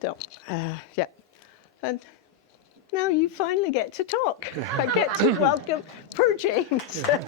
So, yeah. And now you finally get to talk. I get to welcome poor James. Okay.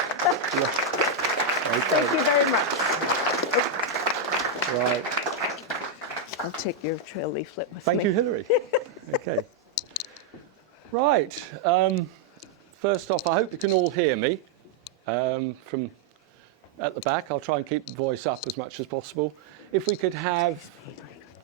Thank you very much. Right. I'll take your trail leaflet with me. Thank you, Hilary. Okay. Right. First off, I hope you can all hear me from at the back. I'll try and keep the voice up as much as possible. If we could have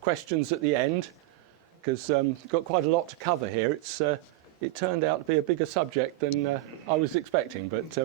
questions at the end, because got quite a lot to cover here. It turned out to be a bigger subject than I was expecting, but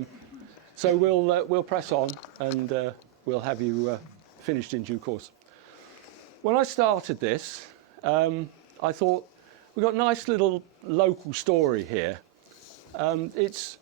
so we'll press on and we'll have you finished in due course. When I started this, I thought we've got a nice little local story here. It's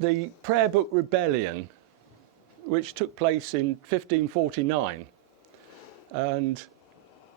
the Prayer Book Rebellion, which took place in 1549, and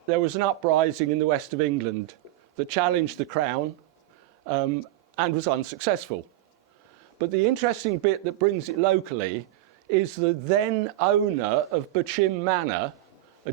there was an uprising in the west of England that challenged the crown and was unsuccessful. But the interesting bit that brings it locally is the then owner of Bochym Manor,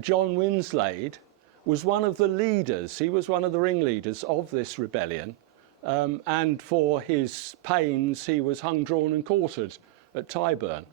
John Winslade, was one of the leaders. He was one of the ringleaders of this rebellion, and for his pains he was hung, drawn and quartered at Tyburn.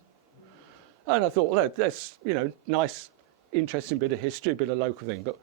And I thought, well, that's, you know, nice, interesting bit of history, a bit of local thing. But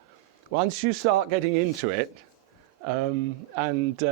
once you start getting into it and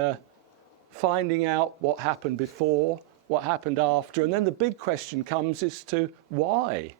finding out what happened before, what happened after, and then the big question comes as to why.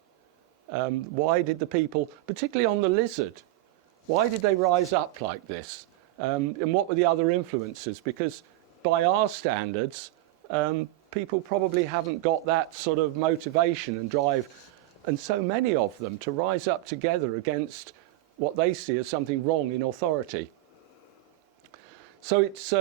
Why did the people, particularly on the Lizard, why did they rise up like this? And what were the other influences? Because by our standards, people probably haven't got that sort of motivation and drive, and so many of them, to rise up together against what they see as something wrong in authority. So it's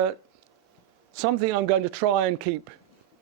something I'm going to try and keep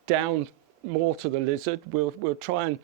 down more to the Lizard. We'll try and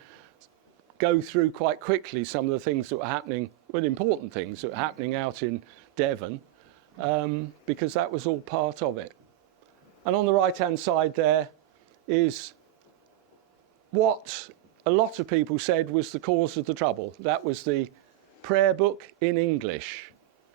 go through quite quickly some of the things that were happening, well, important things that were happening out in Devon, because that was all part of it. And on the right-hand side there is what a lot of people said was the cause of the trouble. That was the prayer book in English,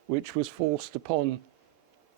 which was forced upon,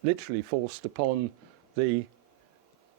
literally forced upon, the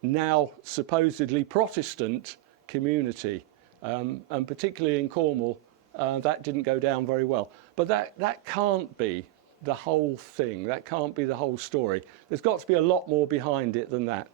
now supposedly Protestant community, and particularly in Cornwall, that didn't go down very well. But that can't be the whole thing. That can't be the whole story. There's got to be a lot more behind it than that.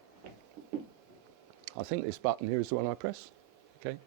I think this button here is the one I press. Okay.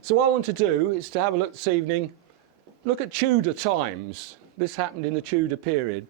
So what I want to do is to have a look this evening, look at Tudor times. This happened in the Tudor period.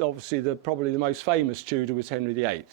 Obviously, probably the most famous Tudor was Henry VIII.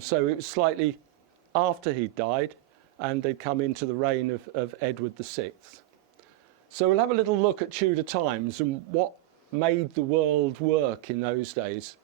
So it was slightly after he died, and they'd come into the reign of Edward VI. So we'll have a little look at Tudor times and what made the world work in those days.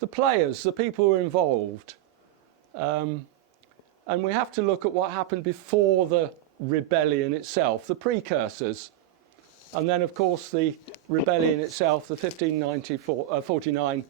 The players, the people who were involved. And we have to look at what happened before the rebellion itself, the precursors. And then, of course, the rebellion itself, the 1549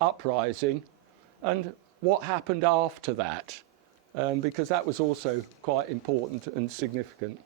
uprising, and what happened after that, because that was also quite important and significant.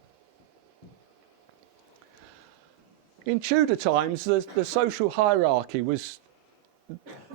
In Tudor times, the social hierarchy was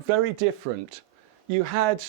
very different. You had,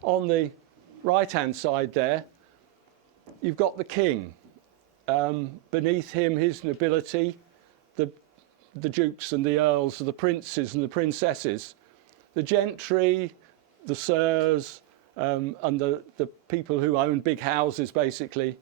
on the right-hand side there, you've got the king. Beneath him, his nobility, the dukes and the earls, the princes and the princesses, the gentry, the sirs, and the people who owned big houses, basically.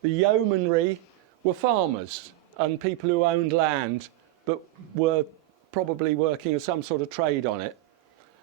The yeomanry were farmers and people who owned land but were probably working as some sort of trade on it.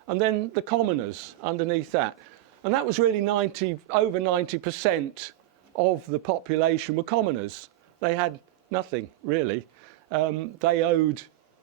And then the commoners underneath that. And that was really over 90% of the population were commoners. They had nothing, really. They owed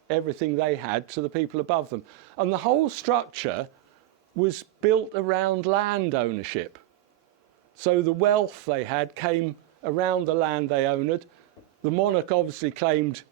everything they had to the people above them. And the whole structure was built around land ownership. So the wealth they had came around the land they owned. The monarch obviously claimed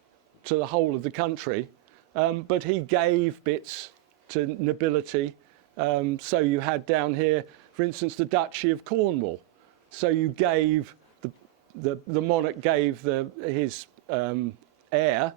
to the whole of the country, but he gave bits to nobility. So you had down here, for instance, the Duchy of Cornwall. So you gave, the monarch gave his heir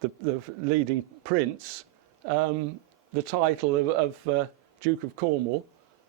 the leading prince, the title of Duke of Cornwall,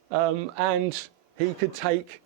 and he could take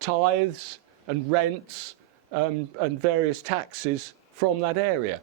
tithes and rents and various taxes from that area.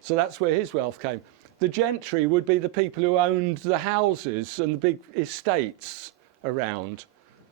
So that's where his wealth came. The gentry would be the people who owned the houses and the big estates around.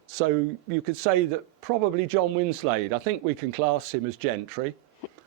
So you could say that probably John Winslade, I think we can class him as gentry.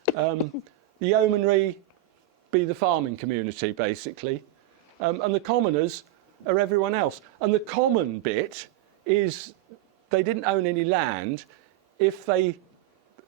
The yeomanry be the farming community, basically. And the commoners are everyone else. And the common bit is they didn't own any land. If they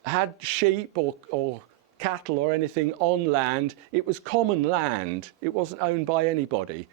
had sheep or cattle or anything on land, it was common land. It wasn't owned by anybody.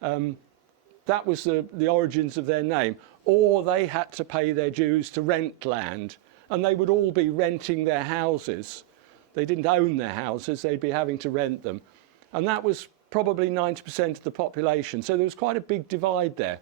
That was the origins of their name. Or they had to pay their dues to rent land, and they would all be renting their houses. They didn't own their houses, they'd be having to rent them. And that was probably 90% of the population. So there was quite a big divide there.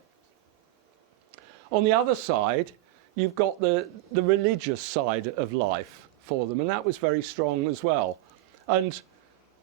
On the other side, you've got the religious side of life for them, and that was very strong as well. And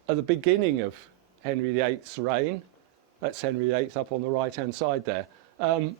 at the beginning of Henry VIII's reign, that's Henry VIII up on the right-hand side there,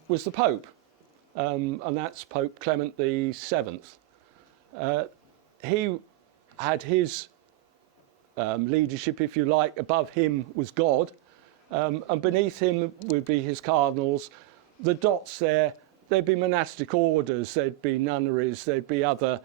was the Pope. And that's Pope Clement VII. He had his leadership, if you like. Above him was God, and beneath him would be his cardinals. The dots there, there'd be monastic orders, there'd be nunneries, there'd be other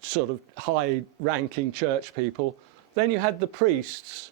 sort of high-ranking church people. Then you had the priests,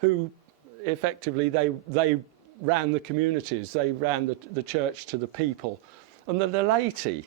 who effectively they ran the communities, they ran the church to the people. And the laity,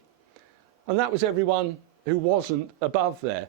and that was everyone who wasn't above there.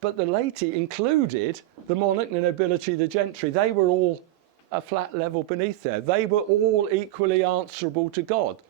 But the laity included the monarch, the nobility, the gentry. They were all a flat level beneath there. They were all equally answerable to God.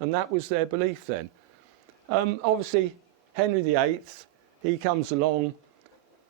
And that was their belief then. Obviously, Henry VIII, he comes along.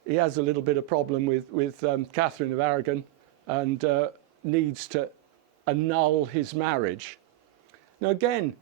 He has a little bit of problem with Catherine of Aragon and needs to annul his marriage. Now again,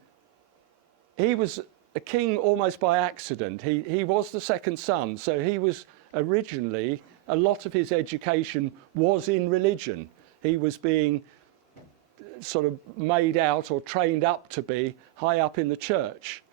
he was a king almost by accident. He was the second son, so he was originally, a lot of his education was in religion. He was being sort of made out or trained up to be high up in the church.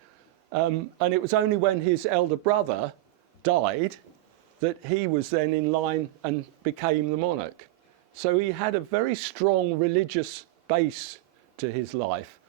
And it was only when his elder brother died that he was then in line and became the monarch. So he had a very strong religious base to his life.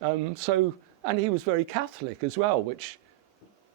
And he was very Catholic as well, which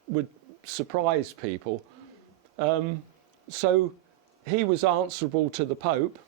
would surprise people. So he was answerable to the Pope,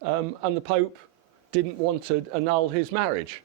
and the Pope didn't want to annul his marriage.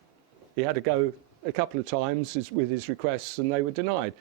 He had to go a couple of times with his requests, and they were denied.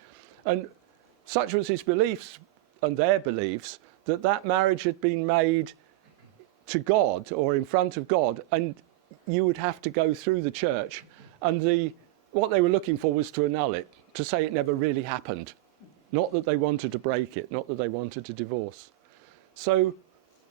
And such was his beliefs and their beliefs that marriage had been made to God or in front of God, and you would have to go through the church. And what they were looking for was to annul it, to say it never really happened. Not that they wanted to break it, not that they wanted to divorce. So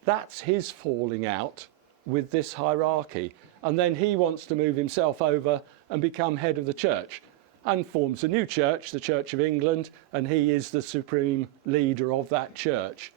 that's his falling out with this hierarchy. And then he wants to move himself over and become head of the church and forms a new church, the Church of England, and he is the supreme leader of that church,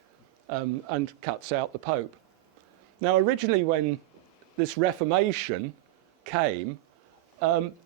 and cuts out the Pope. Now, originally when this Reformation came,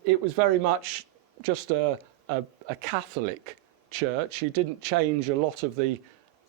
it was very much just a Catholic church. He didn't change a lot of the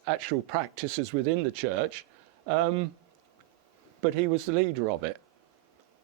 actual practices within the church, but he was the leader of it.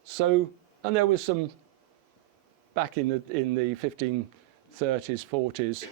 So, and there was some, back in the 1530s, 40s,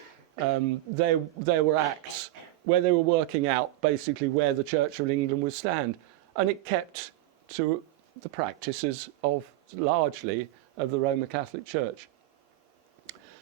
there were acts where they were working out basically where the Church of England would stand, and it kept to the practices of largely of the Roman Catholic Church.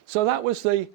So that was the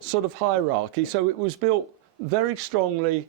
sort of hierarchy. So it was built very strongly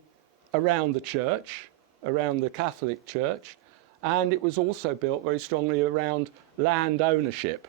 around the church, around the Catholic Church, and it was also built very strongly around land ownership.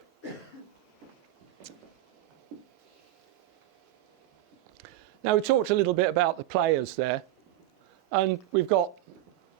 Now, we talked a little bit about the players there, and we've got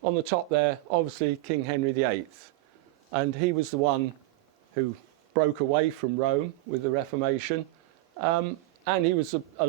on the top there, obviously, King Henry VIII, and he was the one who broke away from Rome with the Reformation, and he was a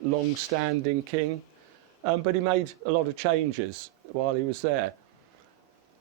long-standing king, but he made a lot of changes while he was there.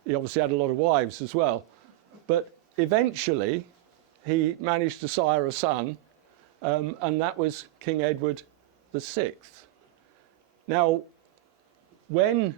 He obviously had a lot of wives as well. But eventually, he managed to sire a son, and that was King Edward VI. Now, when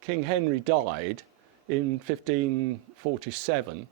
King Henry died in 1547,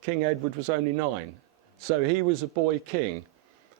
King Edward was only 9. So he was a boy king.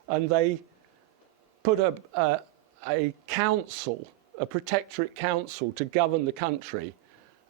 And they put a council, a protectorate council, to govern the country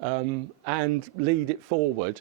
and lead it forward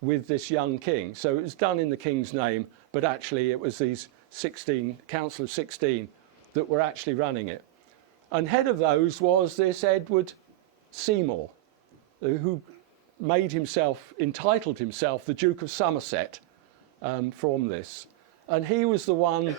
with this young king. So it was done in the king's name, but actually it was these 16, council of 16, that were actually running it. And head of those was this Edward Seymour, who entitled himself the Duke of Somerset from this. And he was the one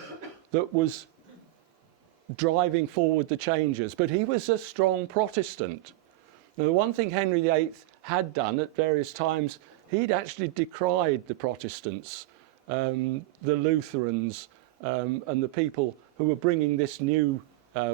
that was driving forward the changes, but he was a strong Protestant. Now, the one thing Henry VIII had done at various times, he'd actually decried the Protestants, the Lutherans, and the people who were bringing this new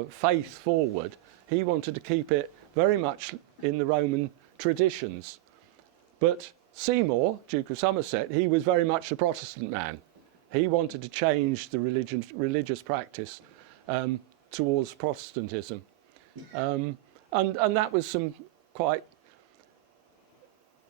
faith forward. He wanted to keep it very much in the Roman traditions. But Seymour, Duke of Somerset, he was very much a Protestant man. He wanted to change the religious practice towards Protestantism. And that was some quite,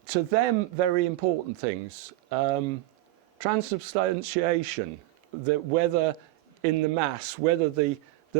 to them, very important things. Transubstantiation, that whether in the Mass, whether the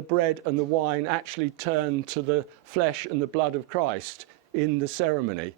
bread and the wine actually turned to the flesh and the blood of Christ in the ceremony.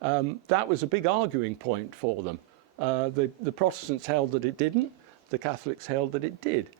That was a big arguing point for them. The Protestants held that it didn't. The Catholics held that it did.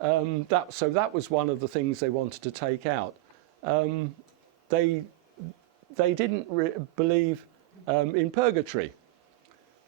So that was one of the things they wanted to take out. They didn't believe in purgatory.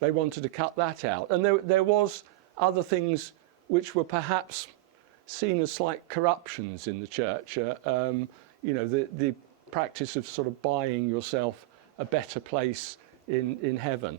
They wanted to cut that out. And there was other things which were perhaps seen as slight corruptions in the church. The practice of sort of buying yourself a better place in heaven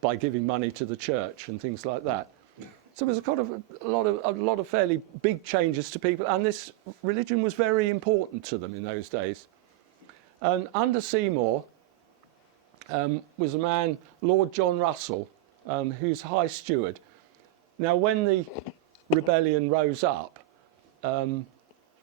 by giving money to the church and things like that. So there was a lot of fairly big changes to people, and this religion was very important to them in those days. And under Seymour was a man, Lord John Russell, who's High Steward. Now, when the rebellion rose up,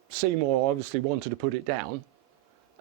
Seymour obviously wanted to put it down,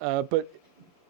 but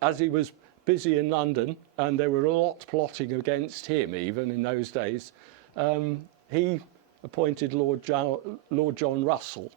as he was busy in London, and there were a lot plotting against him even in those days, he appointed Lord John Russell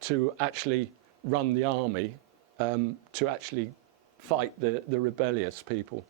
to actually run the army, to actually fight the rebellious people.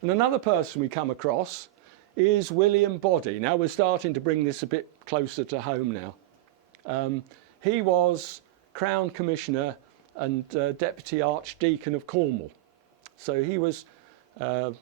And another person we come across is William Body. Now we're starting to bring this a bit closer to home now. He was Crown Commissioner and Deputy Archdeacon of Cornwall. So he was, the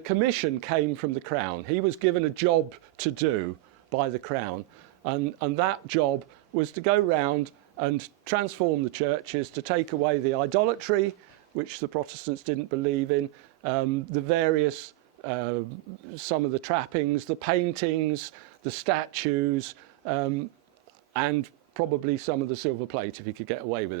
commission came from the Crown. He was given a job to do by the Crown. And that job was to go round and transform the churches, to take away the idolatry, which the Protestants didn't believe in, the various, some of the trappings, the paintings, the statues, and probably some of the silver plate, if he could get away with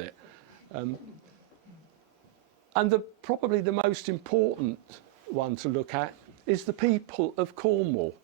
it. And probably the most important one to look at is the people of Cornwall.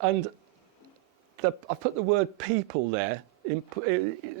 And I put the word people there,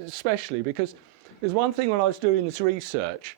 especially because there's one thing when I was doing this research,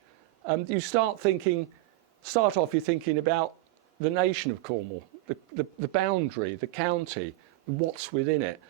you start off you're thinking about the nation of Cornwall, the boundary, the county, what's within it.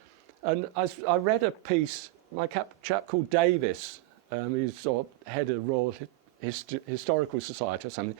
And I read a piece, my chap called Davis, who's sort of head of Royal Historical Society or something,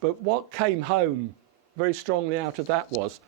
but what came home very strongly out of that was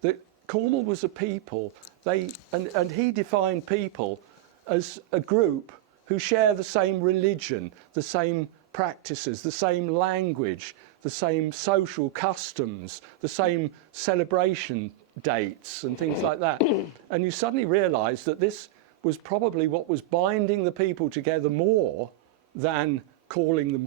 that Cornwall was a people, and he defined people as a group who share the same religion, the same practices, the same language, the same social customs, the same celebration dates and things like that. And you suddenly realise that this was probably what was binding the people together more than calling them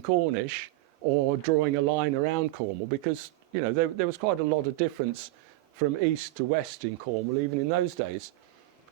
Cornish or drawing a line around Cornwall, because there was quite a lot of difference from east to west in Cornwall, even in those days.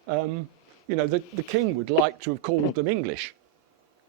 The king would like to have called them English,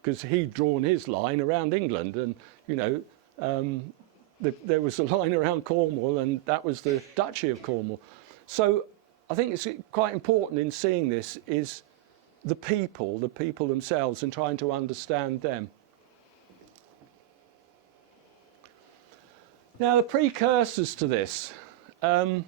because he'd drawn his line around England, and there was a line around Cornwall, and that was the Duchy of Cornwall. So I think it's quite important in seeing this is the people themselves, and trying to understand them. Now, the precursors to this, the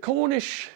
Cornish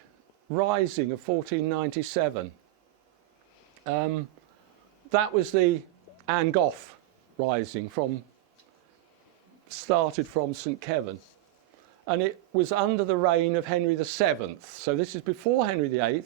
Rising of 1497, that was the Angoff Rising, started from St Kevin, and it was under the reign of Henry VII. So this is before Henry VIII.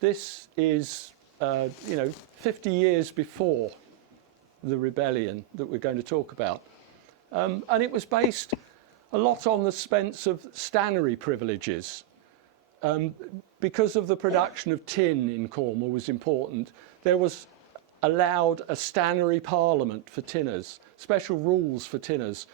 This is 50 years before the rebellion that we're going to talk about, and it was based a lot on the suspense of stannary privileges. Because of the production of tin in Cornwall was important, there was allowed a stannary parliament for tinners, special rules for tinners,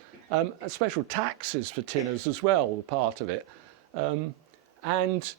special taxes for tinners as well were part of it. And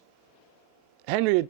Henry had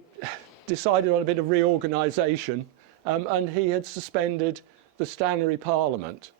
decided on a bit of reorganisation, and he had suspended the stannary parliament.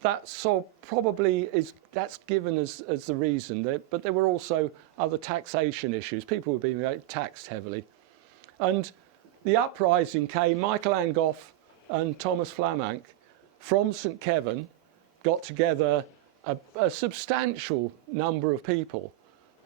That's given as the reason, but there were also other taxation issues. People were being taxed heavily. And the uprising came, Michael Angoff and Thomas Flamanck from St Kevin got together a substantial number of people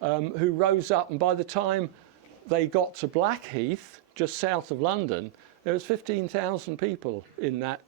who rose up, and by the time they got to Blackheath, just south of London, there was 15,000 people in that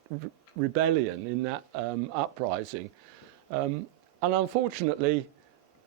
rebellion, in that uprising. And unfortunately,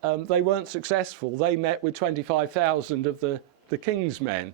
they weren't successful. They met with 25,000 of the king's men,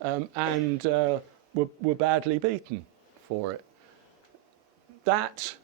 and were badly beaten for it. That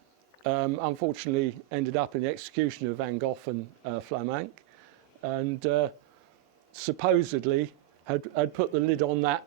unfortunately ended up in the execution of Angoff and Flamanck, and supposedly had put the lid on that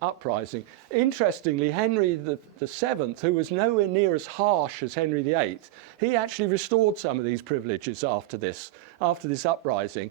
uprising. Interestingly, Henry VII, who was nowhere near as harsh as Henry VIII, he actually restored some of these privileges after this uprising.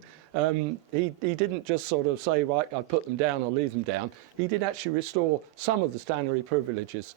He didn't just sort of say, right, I put them down, I'll leave them down. He did actually restore some of the stannary privileges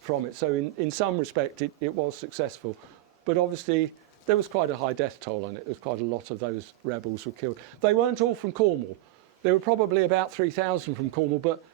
from it. So in some respect, it was successful. But obviously, there was quite a high death toll on it. There was quite a lot of those rebels were killed. They weren't all from Cornwall. There were probably about 3,000 from Cornwall, but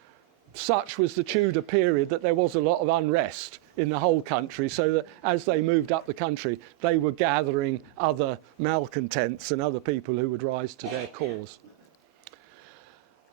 such was the Tudor period that there was a lot of unrest in the whole country, so that as they moved up the country, they were gathering other malcontents and other people who would rise to their cause.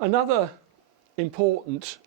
Another important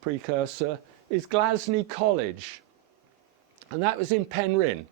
precursor is Glasney College, and that was in Penryn,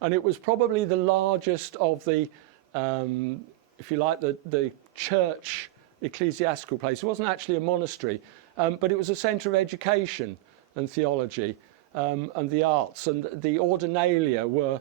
and it was probably the largest of the, if you like, the church ecclesiastical place. It wasn't actually a monastery, but it was a centre of education and theology and the arts, and the ordinalia were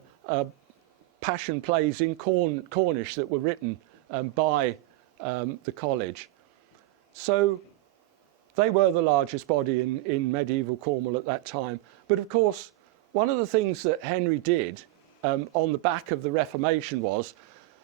passion plays in Cornish that were written by the college. So they were the largest body in medieval Cornwall at that time. But of course, one of the things that Henry did on the back of the Reformation was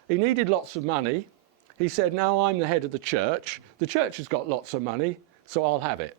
he needed lots of money. He said, now I'm the head of the church. The church has got lots of money, so I'll have it.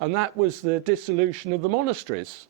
And that was the dissolution of the monasteries,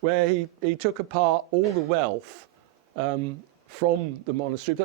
where he took apart all the wealth from the monastery.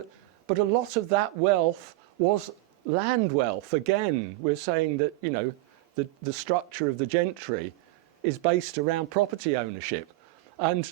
But a lot of that wealth was land wealth. Again, we're saying that, you know, the structure of the gentry is based around property ownership. And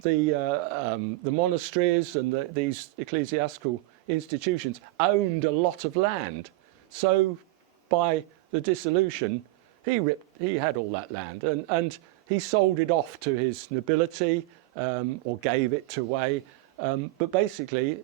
the monasteries and these ecclesiastical institutions owned a lot of land. So by the dissolution, he had all that land, and he sold it off to his nobility or gave it away. But basically,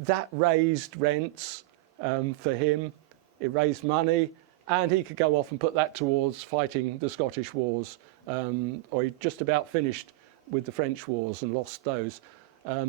that raised rents for him. It raised money, and he could go off and put that towards fighting the Scottish wars, or he just about finished with the French wars and lost those.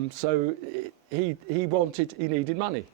So he needed money,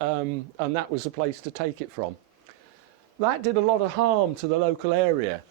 and that was a place to take it from. That did a lot of harm to the local area.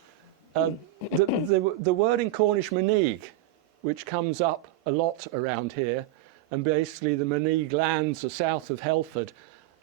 The word in Cornish Manig, which comes up a lot around here, and basically the Manig lands are south of Helford,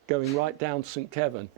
going right down St Kevin.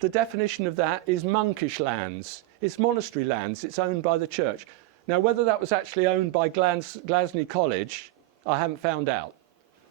the definition of that is monkish lands. It's monastery lands. It's owned by the church. Now, whether that was actually owned by Glasney College, I haven't found out.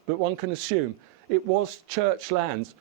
But one can assume it was church lands.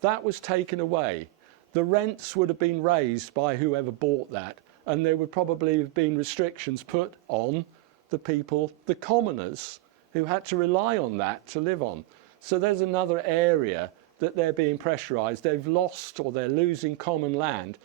That was taken away. The rents would have been raised by whoever bought that, and there would probably have been restrictions put on the people, the commoners, who had to rely on that to live on. So there's another area that they're being pressurised. They've lost or they're losing common land.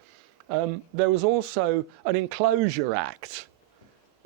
There was also an Enclosure Act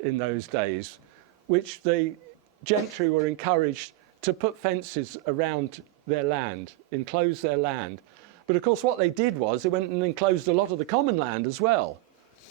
in those days, which the gentry were encouraged to put fences around their land, enclose their land. But of course what they did was they went and enclosed a lot of the common land as well,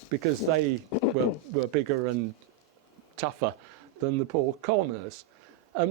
because they were bigger and tougher than the poor commoners.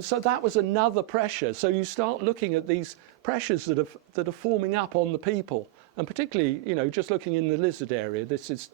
So that was another pressure. So you start looking at these pressures that are forming up on the people, and particularly, just looking in the Lizard area, this is,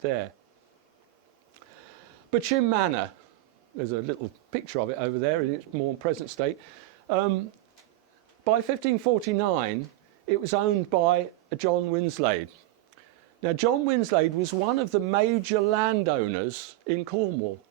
there. Bochym Manor, there's a little picture of it over there in its more present state. By 1549, it was owned by John Winslade. Now, John Winslade was one of the major landowners in Cornwall.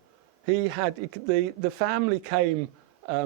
He had the family came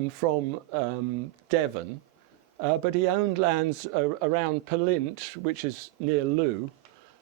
from Devon, but he owned lands around Pellint, which is near Looe,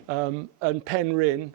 and Penryn,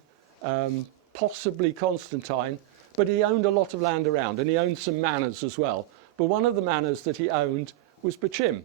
possibly Constantine, but he owned a lot of land around, and he owned some manors as well. But one of the manors that he owned was Bochym.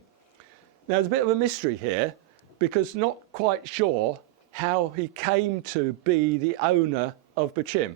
Now, there's a bit of a mystery here, because not quite sure how he came to be the owner of Bochym,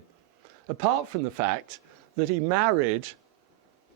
apart from the fact that he married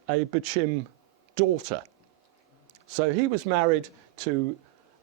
a Bochym daughter. So he was married to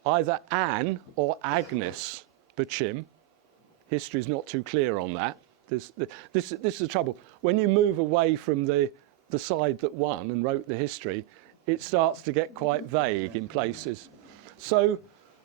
either Anne or Agnes Bochym. History is not too clear on that. This is the trouble. When you move away from the side that won and wrote the history, it starts to get quite vague in places. So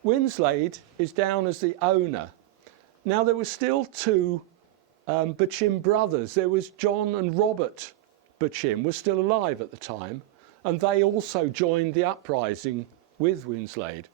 Winslade is down as the owner. Now, there were still two Bochym brothers. There was John and Robert Bochym, were still alive at the time, and they also joined the uprising with Winslade.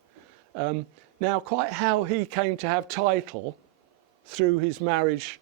Now, quite how he came to have title through his marriage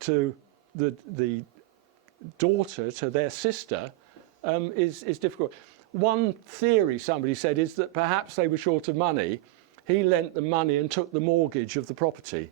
to the daughter, to their sister, is difficult. One theory, somebody said, is that perhaps they were short of money. He lent the money and took the mortgage of the property.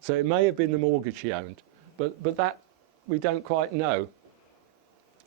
So it may have been the mortgage he owned, but that we don't quite know.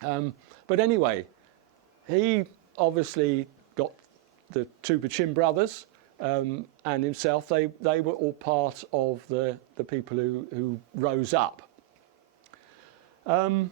But anyway, he obviously got the two Bochym brothers and himself. They were all part of the people who rose up. And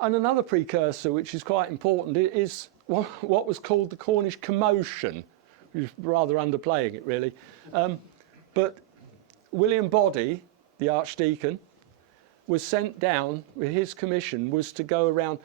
another precursor, which is quite important, is what was called the Cornish Commotion, which is rather underplaying it, really. But William Body, the Archdeacon, was sent down, his commission was to go around.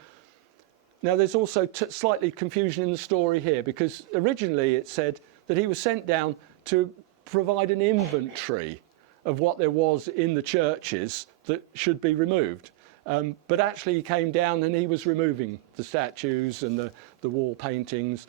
Now, there's also slightly confusion in the story here, because originally it said that he was sent down to provide an inventory of what there was in the churches that should be removed. But actually he came down and he was removing the statues and the wall paintings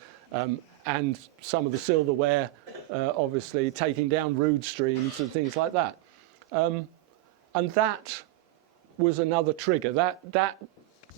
and some of the silverware, obviously taking down rood streams and things like that. And that was another trigger. That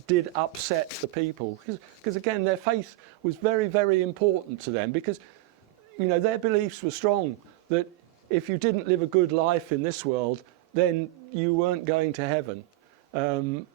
did upset the people, because again, their faith was very, very important to them, because their beliefs were strong that if you didn't live a good life in this world, then you weren't going to heaven.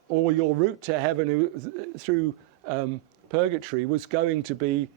Or your route to heaven through purgatory was going to be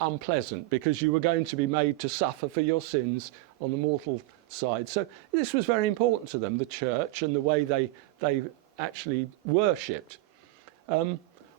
unpleasant, because you were going to be made to suffer for your sins on the mortal side. So this was very important to them, the church and the way they actually worshipped.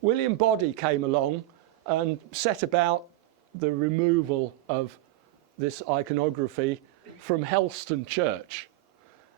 William Body came along and set about the removal of this iconography from Helston Church.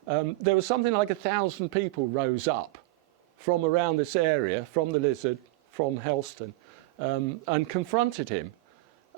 There was something like 1,000 people rose up from around this area, from the Lizard, from Helston, and confronted him.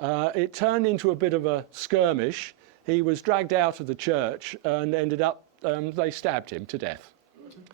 It turned into a bit of a skirmish. He was dragged out of the church and ended up, they stabbed him to death.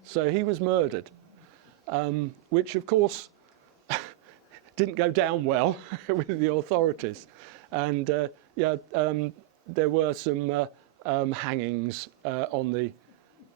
So he was murdered, which of course didn't go down well with the authorities. And there were some hangings on the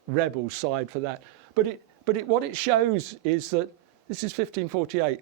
rebel side for that. But what it shows is that this is 1548.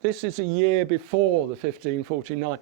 This is a year before the 1549.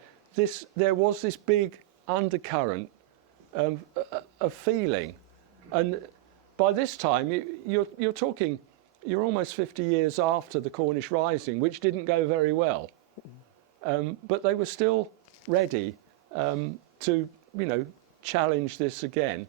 There was this big undercurrent of feeling, and by this time you're almost 50 years after the Cornish Rising, which didn't go very well, but they were still ready to challenge this again,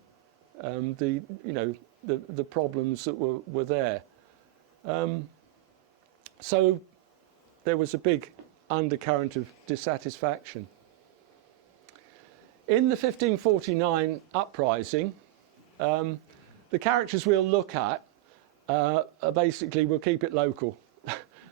the problems that were there. So there was a big undercurrent of dissatisfaction. In the 1549 uprising, the characters we'll look at are basically, we'll keep it local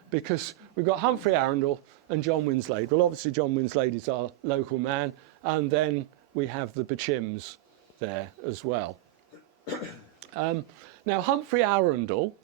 because we've got Humphrey Arundel and John Winslade. Well, obviously John Winslade is our local man, and then we have the Bochyms there as well. Now, Humphrey Arundel,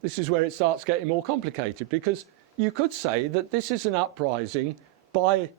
this is where it starts getting more complicated, because you could say that this is an uprising by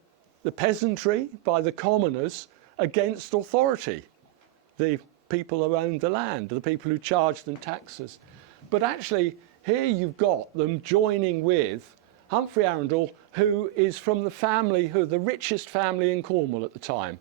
the peasantry, by the commoners, against authority, the people who owned the land, the people who charged them taxes. But actually, here you've got them joining with Humphrey Arundel, who is from the family, the richest family in Cornwall at the time.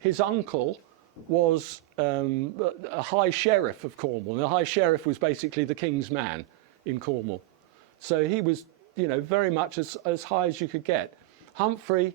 His uncle was a high sheriff of Cornwall. And the high sheriff was basically the king's man in Cornwall. So he was, very much as high as you could get. Humphrey,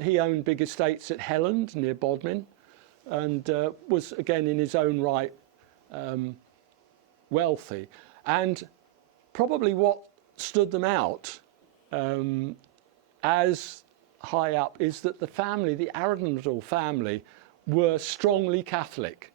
he owned big estates at Helland near Bodmin, and was again in his own right wealthy. And probably what stood them out as high up is that the family, the Arundel family, were strongly Catholic.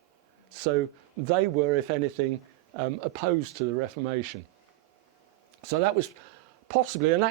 So they were, if anything, opposed to the Reformation. So that was possibly, and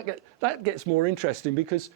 that gets more interesting, because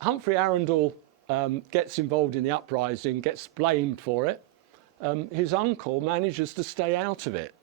Humphrey Arundel gets involved in the uprising, gets blamed for it. His uncle manages to stay out of it.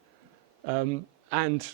And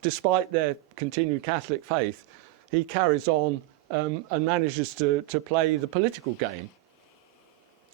despite their continued Catholic faith, he carries on and manages to play the political game.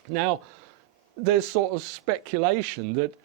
Now, there's sort of speculation that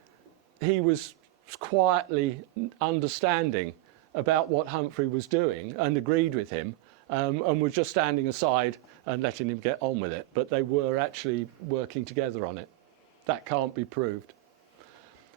he was quietly understanding about what Humphrey was doing and agreed with him, and was just standing aside and letting him get on with it. But they were actually working together on it. That can't be proved.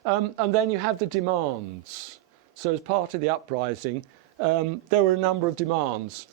And then you have the demands. So as part of the uprising, there were a number of demands.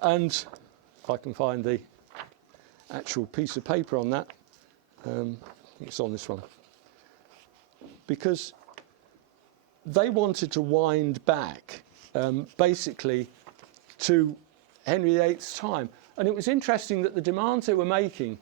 And if I can find the actual piece of paper on that, I think it's on this one. Because they wanted to wind back basically to Henry VIII's time. And it was interesting that the demands they were making,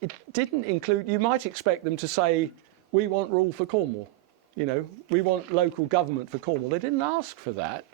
it didn't include, you might expect them to say, we want rule for Cornwall, we want local government for Cornwall. They didn't ask for that.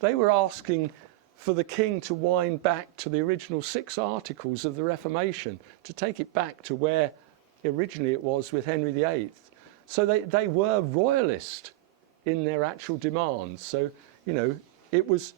They were asking for the king to wind back to the original 6 articles of the Reformation, to take it back to where originally it was with Henry VIII. So they were royalist in their actual demands. So, it was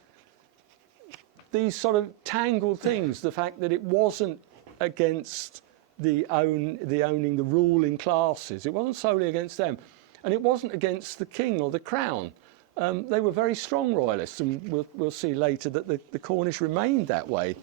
these sort of tangled things, the fact that it wasn't against the ruling classes. It wasn't solely against them. And it wasn't against the king or the crown. They were very strong royalists, and we'll see later that the Cornish remained that way.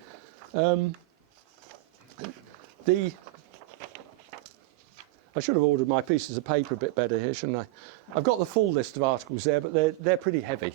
I should have ordered my pieces of paper a bit better here, shouldn't I? I've got the full list of articles there, but they're pretty heavy.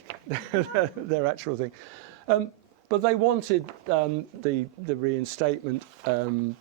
Their actual thing. But they wanted the reinstatement,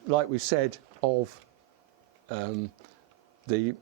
like we said, of the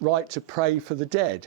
right to pray for the dead.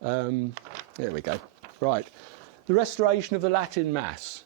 There we go. Right. The restoration of the Latin Mass.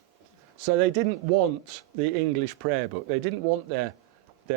So they didn't want the English prayer book. They didn't want their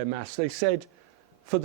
Mass. They said for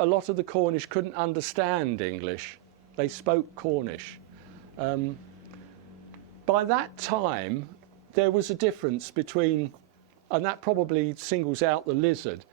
a lot of the Cornish couldn't understand English. They spoke Cornish. By that time, there was a difference between, and that probably singles out the lizard.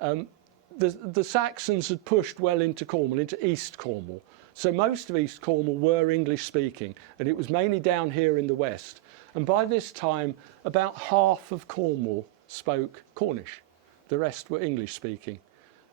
The Saxons had pushed well into Cornwall, into East Cornwall. So most of East Cornwall were English speaking, and it was mainly down here in the west. And by this time, about half of Cornwall spoke Cornish. The rest were English speaking.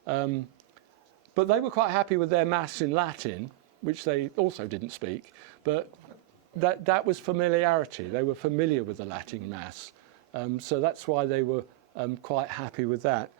But they were quite happy with their mass in Latin, which they also didn't speak, but that was familiarity. They were familiar with the Latin mass. So that's why they were quite happy with that.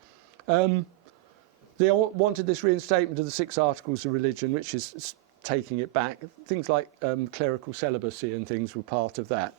They wanted this reinstatement of the 6 Articles of Religion, which is taking it back. Things like clerical celibacy and things were part of that.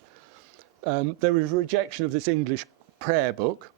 There was a rejection of this English prayer book.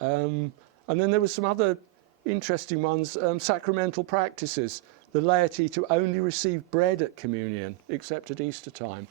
And then there were some other interesting ones, sacramental practices, the laity to only receive bread at communion, except at Easter time,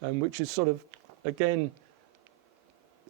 which is sort of, again,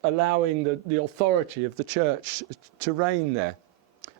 allowing the authority of the church to reign there.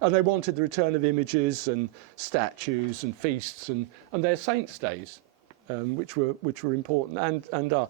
And they wanted the return of images and statues and feasts and their saints' days, which were important and are.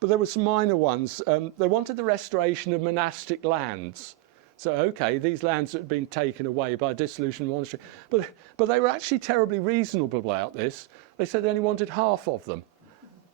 But there were some minor ones. They wanted the restoration of monastic lands. So, okay, these lands had been taken away by dissolution of monastery. But they were actually terribly reasonable about this. They said they only wanted half of them.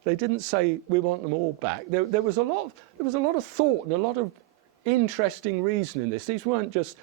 They didn't say we want them all back. There was a lot of thought and a lot of interesting reason in this. These weren't just,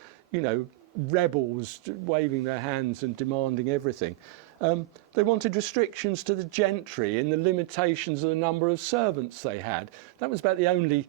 rebels waving their hands and demanding everything. They wanted restrictions to the gentry in the limitations of the number of servants they had. That was about the only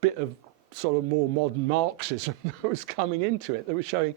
bit of sort of more modern Marxism that was coming into it. They were showing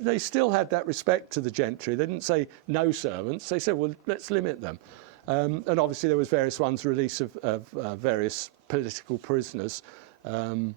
they still had that respect to the gentry. They didn't say no servants. They said, well, let's limit them. And obviously there was various ones, release of various political prisoners. And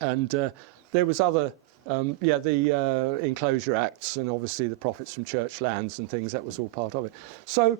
there was other, the Enclosure Acts and obviously the profits from church lands and things, that was all part of it. So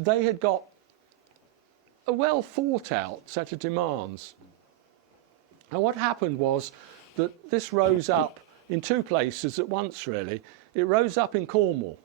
they had got a well thought out set of demands. And what happened was that this rose up in 2 places at once, really. It rose up in Cornwall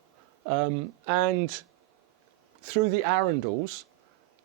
and through the Arundels,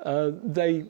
they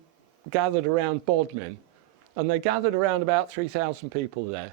gathered around Bodmin, and they gathered around about 3,000 people there.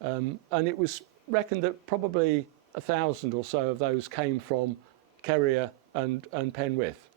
And it was reckoned that probably 1,000 or so of those came from Kerrier and Penwith.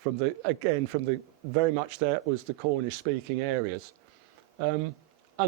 From the very much there was the Cornish speaking areas. And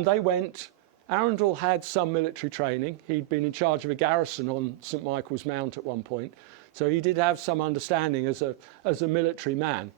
they went. Arundel had some military training. He'd been in charge of a garrison on St Michael's Mount at one point. So he did have some understanding as a military man.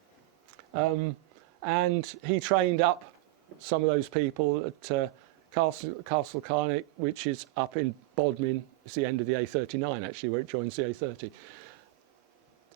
And he trained up some of those people at Castle Carnick, which is up in Bodmin. It's the end of the A39, actually, where it joins the A30.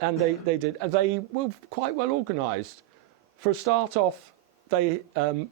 And they were quite well organised. For a start off, they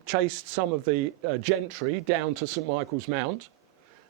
chased some of the gentry down to St Michael's Mount.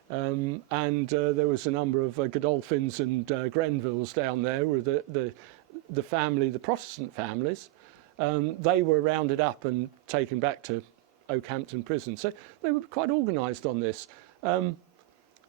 And there was a number of Godolphins and Grenvilles down there, were the family, the Protestant families. They were rounded up and taken back to Oakhampton prison. So they were quite organised on this.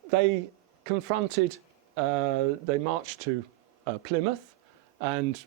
They confronted, they marched to Plymouth, and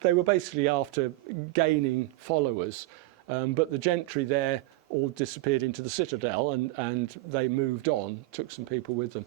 they were basically after gaining followers. But the gentry there all disappeared into the citadel, and they moved on, took some people with them,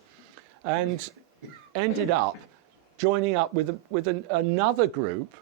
and ended up joining up with another group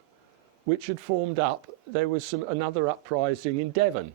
which had formed up. There was another uprising in Devon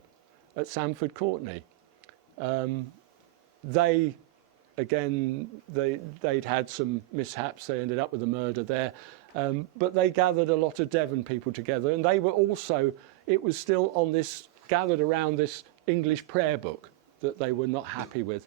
at Samford Courtenay. They'd had some mishaps. They ended up with a murder there. But they gathered a lot of Devon people together, and they were also, it was still on this, gathered around this English prayer book that they were not happy with.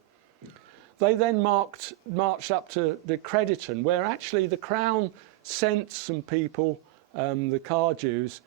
They then marched up to the Crediton, where actually the Crown sent some people, the Cardews,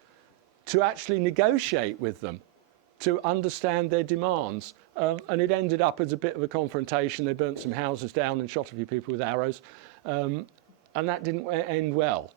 to actually negotiate with them, to understand their demands. And it ended up as a bit of a confrontation. They burnt some houses down and shot a few people with arrows. And that didn't end well.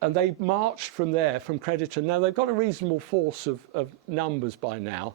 And they marched from there, from Crediton. Now, they've got a reasonable force of numbers by now,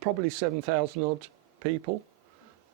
probably 7,000 odd people,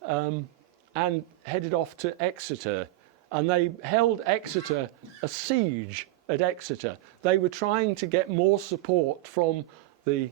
and headed off to Exeter. And they held Exeter, a siege at Exeter. They were trying to get more support from the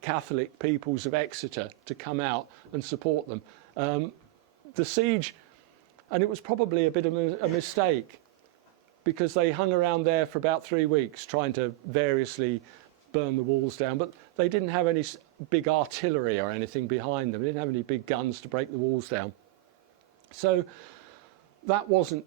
Catholic peoples of Exeter to come out and support them. The siege, and it was probably a bit of a mistake, because they hung around there for about 3 weeks trying to variously burn the walls down, but they didn't have any big artillery or anything behind them. They didn't have any big guns to break the walls down. So that wasn't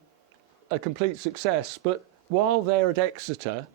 a complete success. But while they're at Exeter,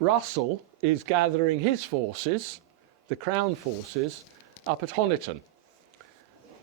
Russell is gathering his forces, the Crown forces, up at Honiton.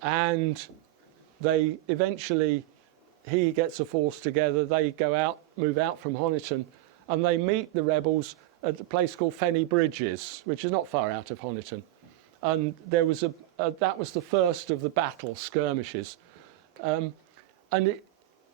And they eventually, he gets a force together, they go out, move out from Honiton, and they meet the rebels at a place called Fenny Bridges, which is not far out of Honiton. And there was that was the first of the battle skirmishes. And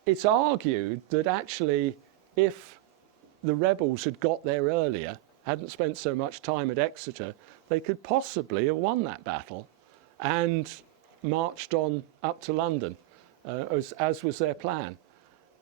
it's argued that actually if the rebels had got there earlier, hadn't spent so much time at Exeter, they could possibly have won that battle and marched on up to London, as was their plan.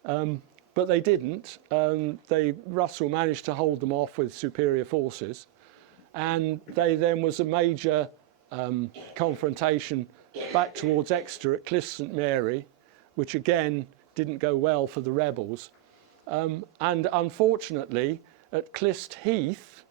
But they didn't. Russell managed to hold them off with superior forces, and then was a major confrontation back towards Exeter at Cliff St Mary, which again didn't go well for the rebels. And unfortunately, at Clyst Heath,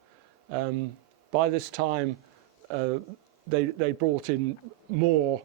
by this time they brought in more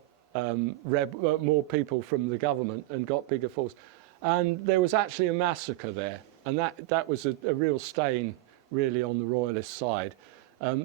people from the government and got bigger force. And there was actually a massacre there, and that was a real stain, really, on the royalist side.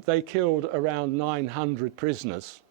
They killed around 900 prisoners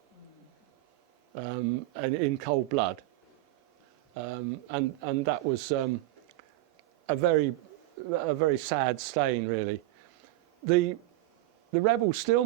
and in cold blood, and that was a very sad stain, really. The rebels still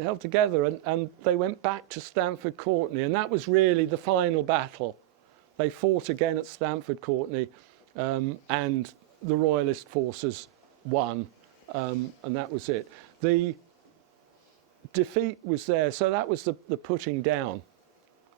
held together, and they went back to Stamford Courtenay, and that was really the final battle. They fought again at Stamford Courtenay, and the royalist forces won, and that was it. The defeat was there, so that was the putting down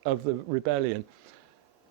of the rebellion.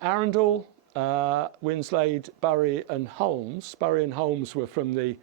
Arundel, Winslade, Bury and Holmes. Bury and Holmes were from the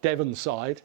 Devon side,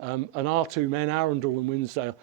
and our two men, Arundel and Winsdale,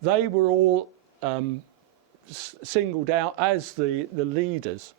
they were all singled out as the leaders.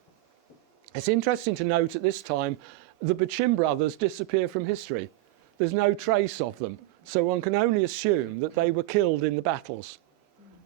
It's interesting to note at this time the Bochym brothers disappear from history. There's no trace of them, so one can only assume that they were killed in the battles,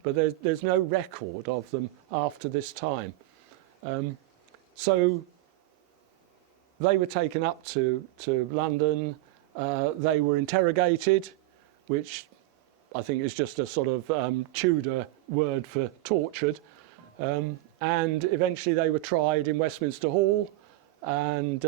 but there's no record of them after this time. So they were taken up to London. They were interrogated, which I think is just a sort of Tudor word for tortured. And eventually they were tried in Westminster Hall and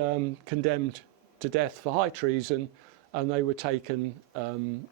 condemned to death for high treason, and they were taken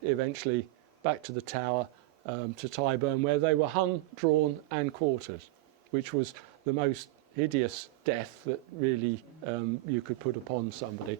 eventually back to the Tower, to Tyburn, where they were hung, drawn and quartered, which was the most hideous death that really you could put upon somebody.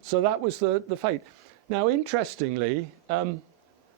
So that was the fate. Now, interestingly,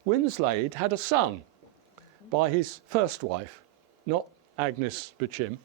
Winslade had a son by his first wife, not Agnes Bochym,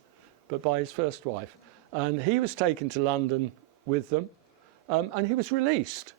but by his first wife. And he was taken to London with them, and he was released.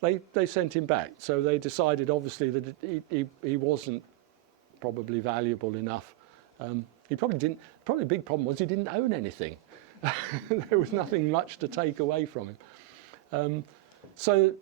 They sent him back. So they decided, obviously, that he wasn't probably valuable enough. He probably didn't. Probably the big problem was he didn't own anything. There was nothing much to take away from him. So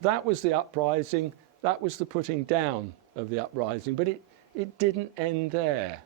that was the uprising. That was the putting down of the uprising. But it didn't end there.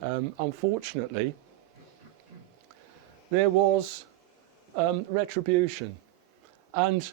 Unfortunately, there was retribution, and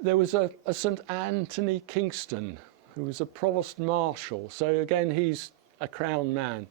there was a St Anthony Kingston, who was a provost marshal. So again, he's a crown man,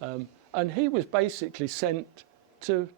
and he was basically sent to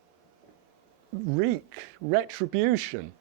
wreak retribution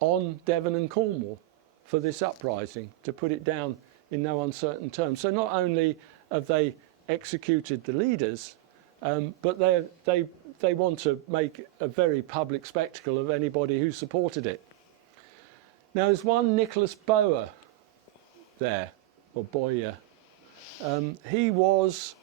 on Devon and Cornwall for this uprising, to put it down in no uncertain terms. So not only have they executed the leaders, but they want to make a very public spectacle of anybody who supported it. Now, there's one Nicholas Bower there, or Boyer. He was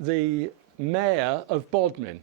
the mayor of Bodmin.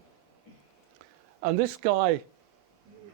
And this guy,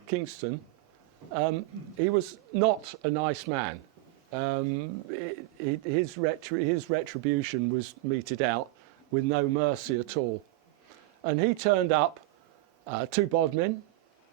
Kingston, he was not a nice man. His retribution was meted out with no mercy at all. And he turned up to Bodmin,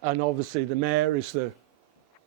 and obviously the mayor is the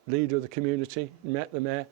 leader of the community. He met the mayor.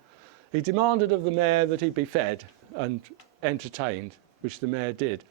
He demanded of the mayor that he be fed and entertained, which the mayor did.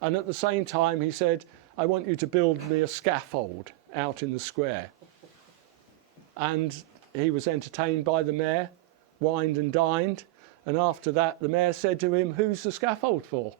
And at the same time, he said, I want you to build me a scaffold out in the square. And he was entertained by the mayor, wined and dined. And after that, the mayor said to him, who's the scaffold for?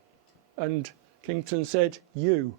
And Kington said, you.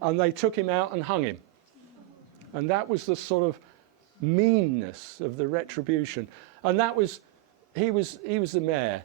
And they took him out and hung him. And that was the sort of meanness of the retribution. And that was, he was the mayor.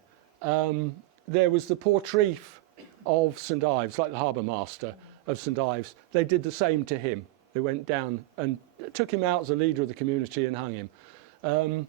There was the portreif of St Ives, like the harbour master of St Ives. They did the same to him. They went down and took him out as a leader of the community and hung him.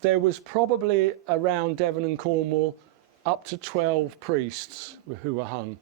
There was probably around Devon and Cornwall up to 12 priests who were hung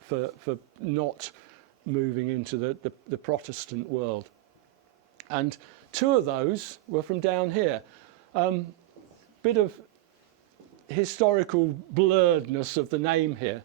for not moving into the Protestant world. And 2 of those were from down here. Bit of historical blurredness of the name here.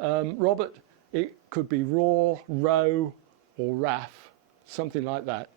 Robert, it could be Raw, Rowe or Raff, something like that.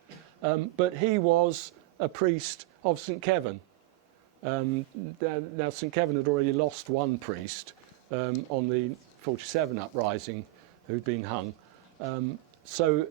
But he was a priest of St Kevin. Now St Kevin had already lost one priest on the 47 uprising who'd been hung. So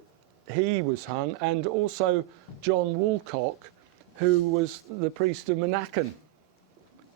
he was hung, and also John Woolcock, who was the priest of Monachan.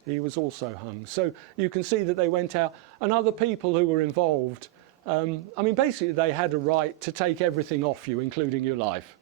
He was also hung. So you can see that they went out, and other people who were involved. I mean, basically they had a right to take everything off you, including your life.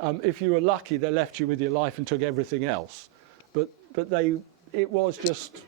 If you were lucky, they left you with your life and took everything else. But it was just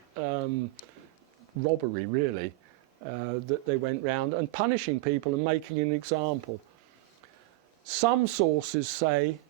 robbery, really, that they went round and punishing people and making an example. Some sources say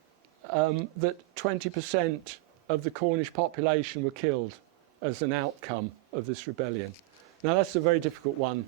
that 20% of the Cornish population were killed as an outcome of this rebellion. Now that's a very difficult one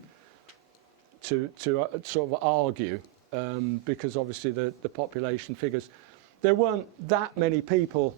to sort of argue because obviously the population figures. There weren't that many people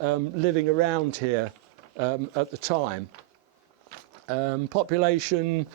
living around here at the time. Population,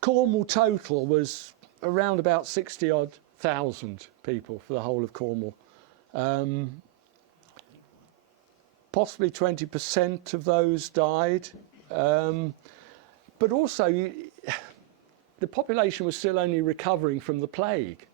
Cornwall total was around about 60-odd thousand people for the whole of Cornwall. Possibly 20% of those died. But also, the population was still only recovering from the plague.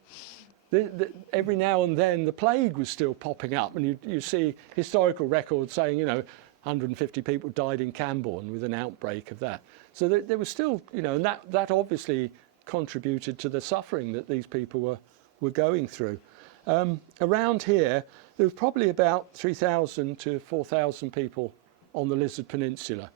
Every now and then, the plague was still popping up, and you see historical records saying, 150 people died in Camborne with an outbreak of that. So there was still, and that obviously contributed to the suffering that these people were going through. Around here, there was probably about 3,000 to 4,000 people on the Lizard Peninsula.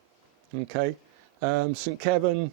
Okay, St Kevin,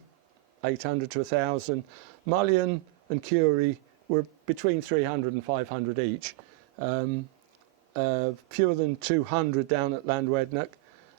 800 to 1,000. Mullion and Curie were between 300 and 500 each. Fewer than 200 down at Landowner,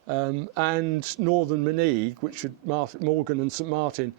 and Northern Meneag, which would Morgan and St Martin,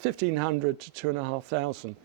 1,500 to 2,500.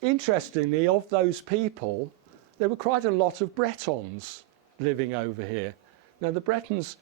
Interestingly, of those people, there were quite a lot of Bretons living over here. Now, the Bretons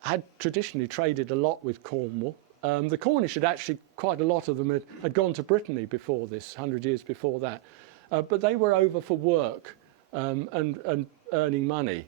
had traditionally traded a lot with Cornwall. The Cornish had actually, quite a lot of them had gone to Brittany before this, 100 years before that. But they were over for work and earning money.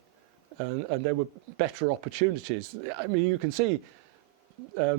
And there were better opportunities. I mean, you can see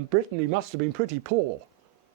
Brittany must have been pretty poor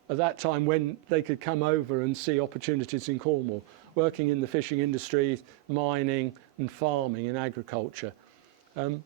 at that time when they could come over and see opportunities in Cornwall, working in the fishing industry, mining and farming and agriculture.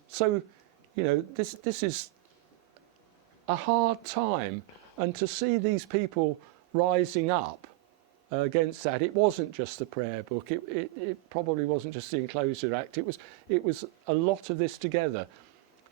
So, this is a hard time. And to see these people rising up against that, it wasn't just the prayer book, it probably wasn't just the Enclosure Act, it was a lot of this together.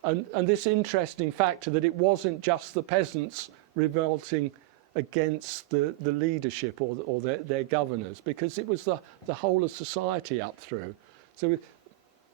And this interesting factor that it wasn't just the peasants revolting against the leadership or their governors, because it was the whole of society up through. So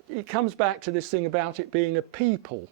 it comes back to this thing about it being a people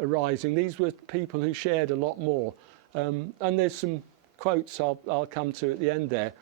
arising. These were people who shared a lot more. And there's some quotes I'll come to at the end there,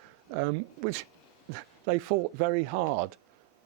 which they fought very hard.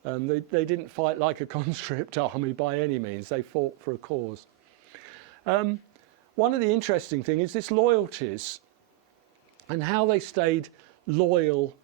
They didn't fight like a conscript army by any means. They fought for a cause. One of the interesting things is this loyalties and how they stayed loyal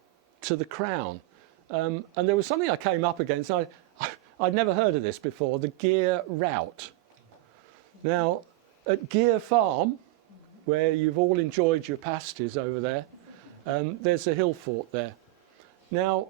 to the crown. And there was something I came up against. I'd never heard of this before, the gear rout. Now, at Gear Farm, where you've all enjoyed your pasties over there, there's a hill fort there. Now,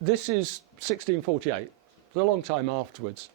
this is 1648. It's a long time afterwards,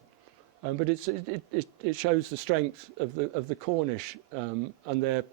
but it shows the strength of the Cornish and their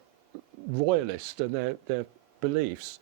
royalist and their beliefs.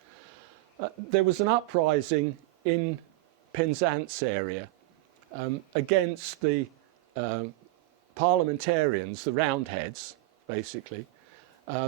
There was an uprising in Penzance area against the parliamentarians, the Roundheads, basically.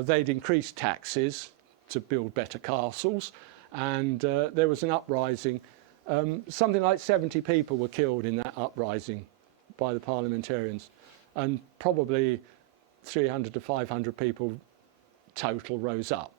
They'd increased taxes to build better castles, and there was an uprising. Something like 70 people were killed in that uprising by the parliamentarians, and probably 300 to 500 people total rose up.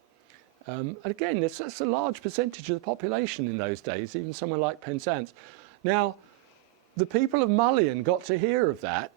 And again, that's a large percentage of the population in those days, even somewhere like Penzance. Now, the people of Mullion got to hear of that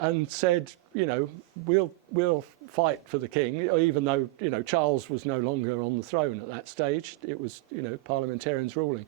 and said, you know, we'll fight for the king, even though, you know, Charles was no longer on the throne at that stage. It was, you know, parliamentarians ruling.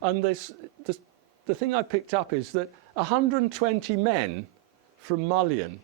And the thing I picked up is that 120 men from Mullion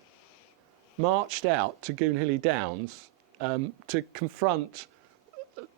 marched out to Goonhilly Downs to confront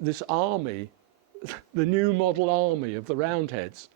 this army, the new model army of the Roundheads.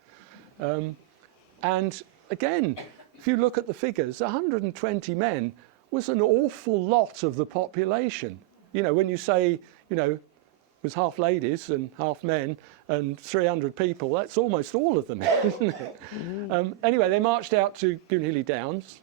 And again, if you look at the figures, 120 men was an awful lot of the population. You know, when you say, you know, it was half ladies and half men and 300 people, that's almost all of them, isn't it? Anyway, they marched out to Goonhilly Downs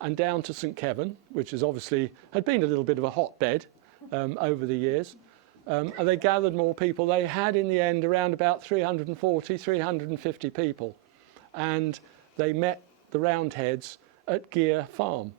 and down to St Kevin, which is obviously had been a little bit of a hotbed over the years. And they gathered more people. They had in the end around about 340, 350 people. And they met the Roundheads at Gear Farm,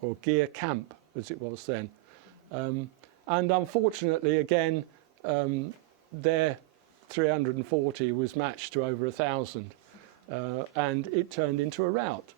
or Gear Camp as it was then. And unfortunately, again, their 340 was matched to over 1,000. And it turned into a rout.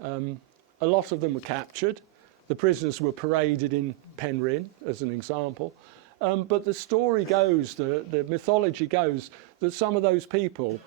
A lot of them were captured. The prisoners were paraded in Penryn, as an example. But the story goes, the mythology goes, that some of those people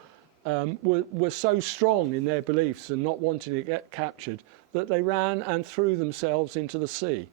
were so strong in their beliefs and not wanting to get captured that they ran and threw themselves into the sea.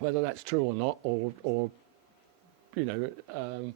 Whether that's true or not, or you know,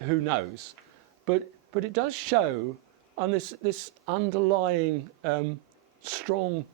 who knows? But it does show on this underlying strong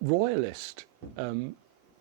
royalist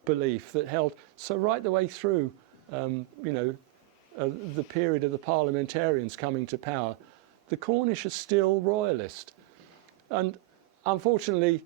belief that held so right the way through. You know, the period of the parliamentarians coming to power, the Cornish are still royalist. And unfortunately,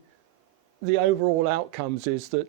the overall outcomes is that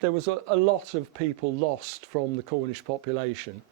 there was a lot of people lost from the Cornish population.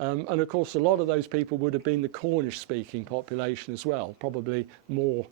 And of course, a lot of those people would have been the Cornish-speaking population as well, probably more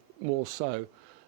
so.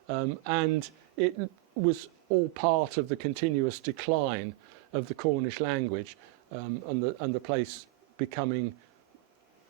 And it was all part of the continuous decline of the Cornish language. And the place becoming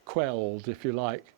quelled, if you like,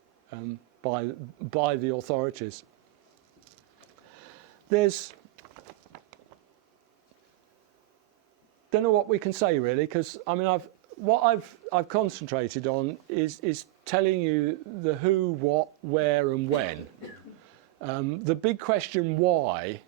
by the authorities. Don't know what we can say really, because I mean I've concentrated on is telling you the who, what, where, and when. The big question why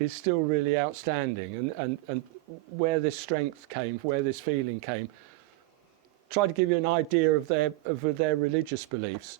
is still really outstanding, and where this strength came, where this feeling came. Try to give you an idea of their religious beliefs.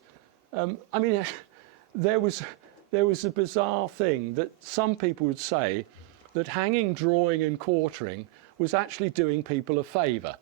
I mean, there was a bizarre thing that some people would say that hanging, drawing, and quartering was actually doing people a favour.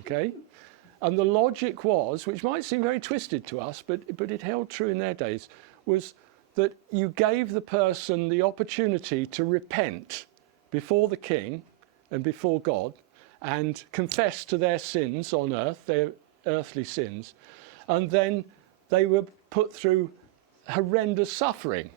Okay, and the logic was, which might seem very twisted to us, but it held true in their days, was that you gave the person the opportunity to repent before the king and before God and confess to their sins on earth, their earthly sins, and then they were put through horrendous suffering.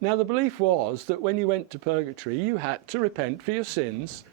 Now the belief was that when you went to purgatory you had to repent for your sins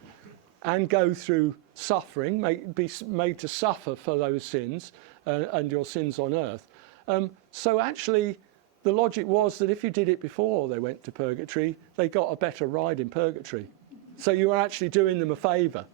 and go through suffering, be made to suffer for those sins and your sins on earth. So actually the logic was that if you did it before they went to purgatory, they got a better ride in purgatory. So you were actually doing them a favour.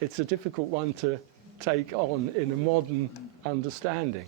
It's a difficult one to take on in a modern understanding.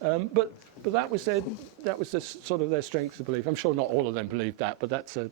But that was the sort of their strength of belief. I'm sure not all of them believed that, but that's a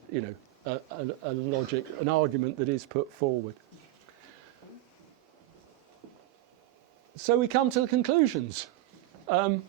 logic, an argument that is put forward. So we come to the conclusions, and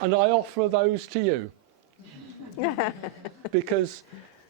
I offer those to you, because,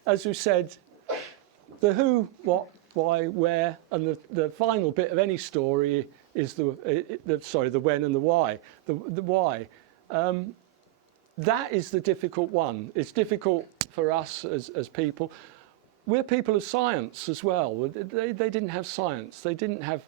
as we said, the who, what, why, where, and the final bit of any story is the when and the why. The why. That is the difficult one. It's difficult for us as people. We're people of science as well. They didn't have science. They didn't have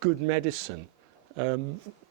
good medicine.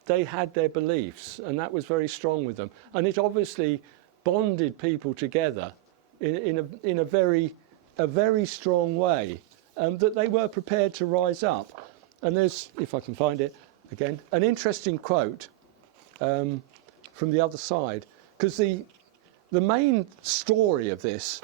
They had their beliefs, and that was very strong with them. And it obviously bonded people together in a very strong way, that they were prepared to rise up. And there's, if I can find it again, an interesting quote from the other side, because the main story of this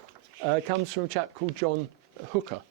comes from a chap called John Hooker,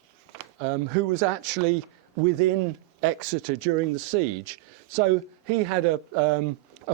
who was actually within Exeter during the siege. So he had a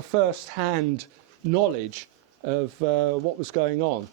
first-hand knowledge of what was going on.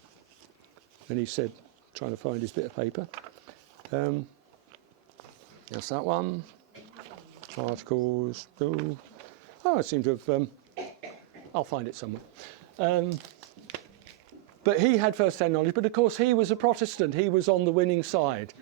And he said, trying to find his bit of paper. That's that one. Articles. Oh, I seem to have. I'll find it somewhere. But he had first-hand knowledge. But of course, he was a Protestant. He was on the winning side.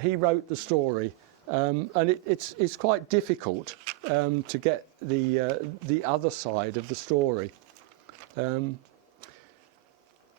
He wrote the story, and it's quite difficult to get the other side of the story.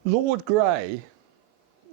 Lord Grey.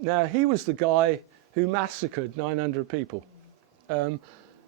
Now, he was the guy who massacred 900 people.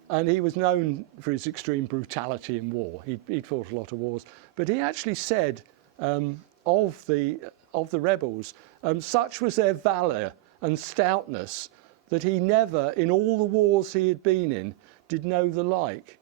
And he was known for his extreme brutality in war. He'd fought a lot of wars. But he actually said of the rebels, such was their valour and stoutness that he never, in all the wars he had been in, did know the like.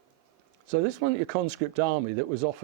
So this wasn't your conscript army that was off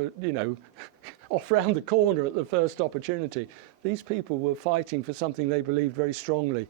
round the corner at the first opportunity. These people were fighting for something they believed very strongly.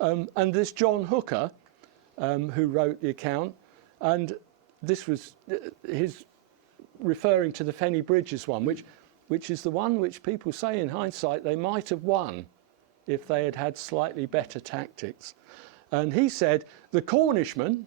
And this John Hooker, who wrote the account, and this was his referring to the Fenny Bridges one, which is the one which people say in hindsight they might have won if they had had slightly better tactics. And he said the Cornishmen,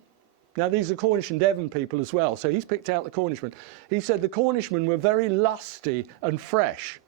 now these are Cornish and Devon people as well, so he's picked out the Cornishmen. He said the Cornishmen were very lusty and fresh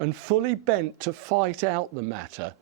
and fully bent to fight out the matter.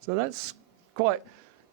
So that's quite,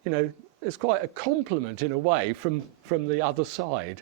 it's quite a compliment in a way from the other side,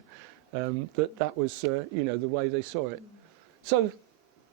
that was, the way they saw it. So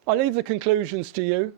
I leave the conclusions to you.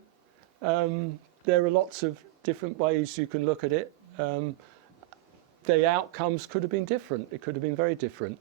There are lots of different ways you can look at it. The outcomes could have been different. It could have been very different.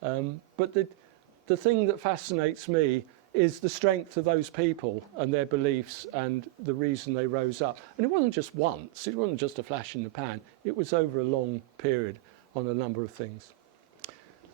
But the thing that fascinates me is the strength of those people and their beliefs and the reason they rose up. And it wasn't just once. It wasn't just a flash in the pan. It was over a long period on a number of things.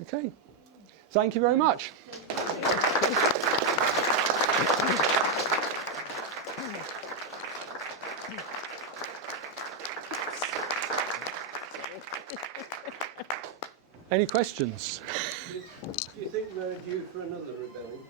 Okay. Thank you very much. Any questions? Do you think we're due for another rebellion?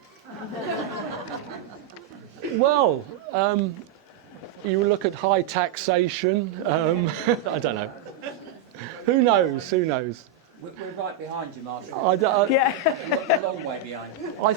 Well, you look at high taxation. I don't know. Who knows? Who knows? We're right behind you, Martin. Yeah. A long way behind. I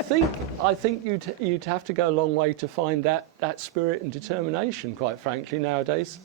think you'd have to go a long way to find that spirit and determination, quite frankly, nowadays.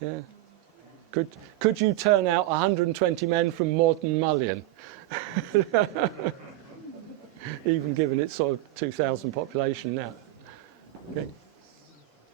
Yeah. Could you turn out 120 men from modern Mullion? Even given its sort of 2,000 population now. Okay.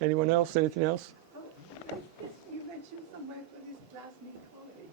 Anyone else? Anything else? You mentioned somewhere for this Glasney College.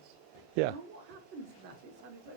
Yeah. What happened to that? It's on its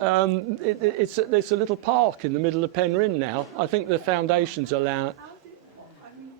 own restricted. It's a little park in the middle of Penryn now. I think the foundations allow.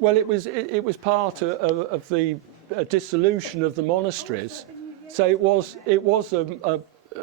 Well, it was part of the dissolution of the monasteries. So it was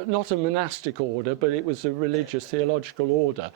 not a monastic order, but it was a religious theological order.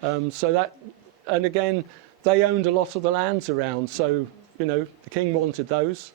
So that, and again, they owned a lot of the lands around. So the king wanted those.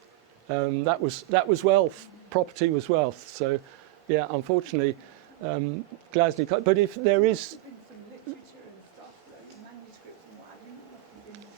That was wealth. Property was wealth. So, yeah, unfortunately, Glasney. But if there is,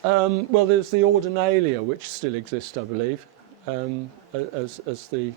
Well, there's the Ordinalia, which still exists, I believe, as the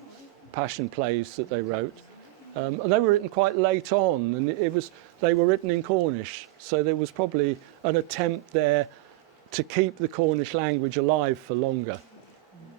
Passion plays that they wrote. And they were written quite late on, and they were written in Cornish, so there was probably an attempt there to keep the Cornish language alive for longer,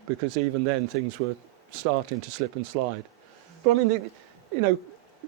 because even then things were starting to slip and slide. But I mean,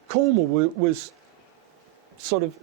Cornwall was sort of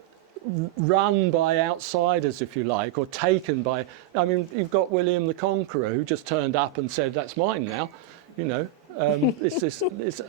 run by outsiders, if you like, or taken by. I mean, you've got William the Conqueror who just turned up and said, "That's mine now," It's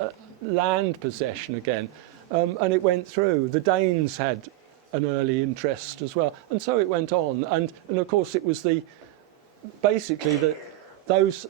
land possession again, and it went through. The Danes had an early interest as well, and so it went on. And of course, it was the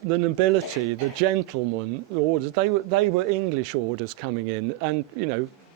nobility, the gentlemen orders. They were English orders coming in, and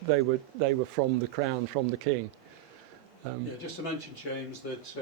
they were from the crown, from the king. Just to mention, James, that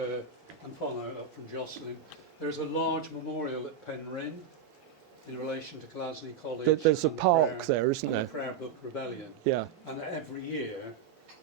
and following up from Jocelyn, there's a large memorial at Penryn in relation to Glasney College. There's a park there, isn't there? The Prayer Book Rebellion. Yeah. And every year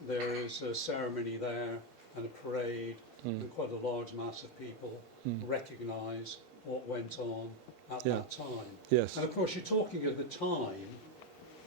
there is a ceremony there and a parade, and quite a large mass of people recognise what went on at that time. Yes. And of course, you're talking at the time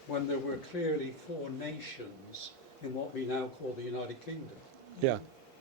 when there were clearly 4 nations in what we now call the United Kingdom. Yeah.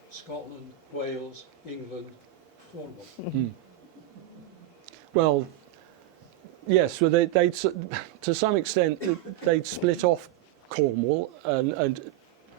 Scotland, Wales, England, Cornwall. Well, yes. Well, they'd to some extent they'd split off Cornwall, and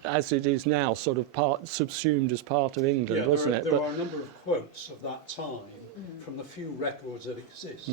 as it is now, sort of subsumed as part of England, wasn't it? There are a number of quotes of that time from the few records that exist,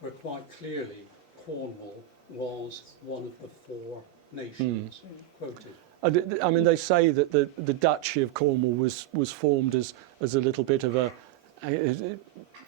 where quite clearly Cornwall was one of the 4 nations quoted. I mean, they say that the Duchy of Cornwall was formed as a little bit of a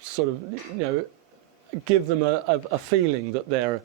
sort of, give them a feeling that they're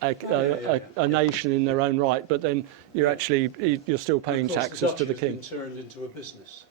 a nation in their own right, but then you're still paying taxes to the king. It's been turned into a business.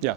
Yeah.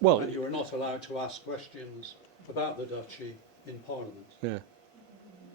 Well, And you are not allowed to ask questions about the duchy in Parliament. yeah.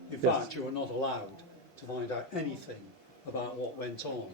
In fact, you are not allowed to find out anything about what went on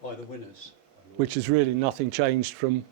by the winners. Which is really nothing changed from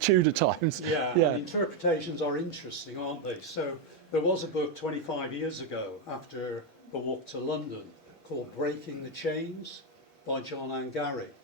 Tudor times. Yeah, and interpretations are interesting, aren't they? So there was a book 25 years ago after the walk to London called Breaking the Chains by John Garrick.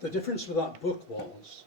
The difference with that book was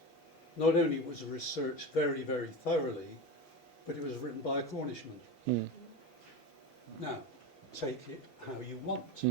not only was it researched very, very thoroughly, but it was written by a Cornishman. Now, take it how you want,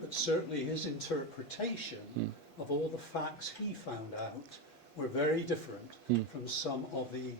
but certainly his interpretation of all the facts he found out were very different from some of the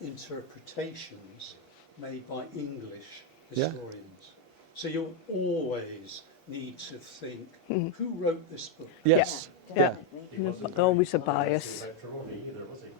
interpretations made by English historians. So you always need to think, who wrote this book? Yes. Yeah. Definitely. Always a bias. Either, was he?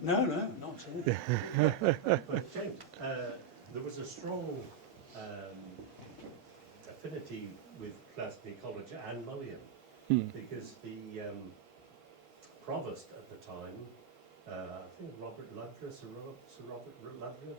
No, not here. But James, there was a strong affinity with Glasney College and Mullion, because the provost at the time, I think Sir Robert Ludger,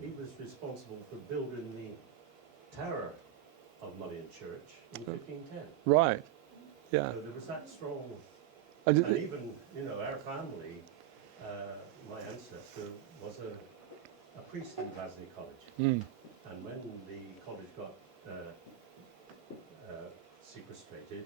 he was responsible for building the tower of Mullion Church in 1510. Right. Yeah. So there was that strong, And and even, our family, my ancestor was a priest in Glasney College. And when the college got sequestrated,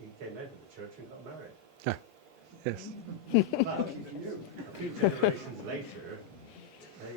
he came out of the church and got married. yes. But a few generations later, they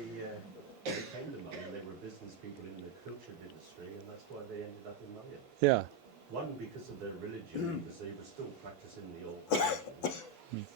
came to Mullion. They were business people in the culture industry, and that's why they ended up in Mullion. Yeah. One, because of their religion, because they were still practicing the old religion.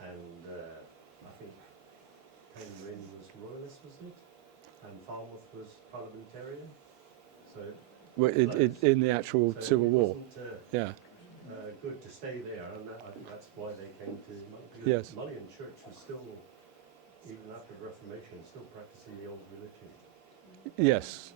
And I think Penryn was royalist, wasn't it? And Falmouth was parliamentarian. So In the actual Civil War. Wasn't, good to stay there, and I think that's why they came to Mullion. Yes. Mullion Church was still, even after the Reformation, still practicing the old religion. Yes.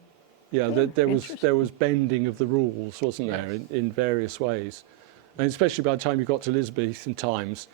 Yeah, there was bending of the rules, wasn't there, in various ways. And especially by the time you got to Elizabethan times,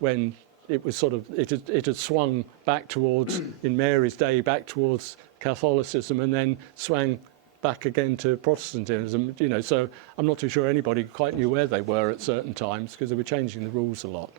when it was sort of, it had swung back towards, in Mary's day, back towards Catholicism, and then swung back again to Protestantism, so I'm not too sure anybody quite knew where they were at certain times, because they were changing the rules a lot.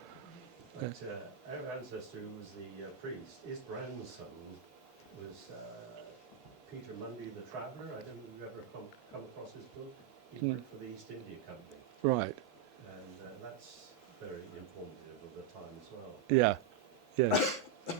But our ancestor, who was the priest, his grandson was Peter Mundy the Traveller. I don't know if you've ever come across his book. He worked for the East India Company. Right. And that's very informative of the time as well. Yeah. Yeah.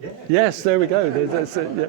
Yeah. Yes, there we go. That's it. Yeah.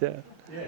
Yeah. Yeah.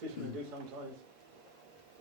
Fishermen do sometimes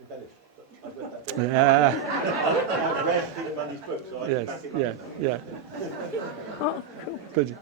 embellish. But I've read that. Yeah. I've read Peter Mundy's book, so I can Yes. back it up. Yeah. Yeah. But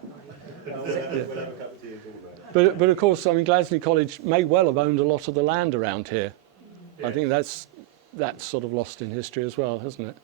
We'll have a cup of tea and talk about it. but of course, I mean, Glasgow College may well have owned a lot of the land around here. I think that's sort of lost in history as well, hasn't it?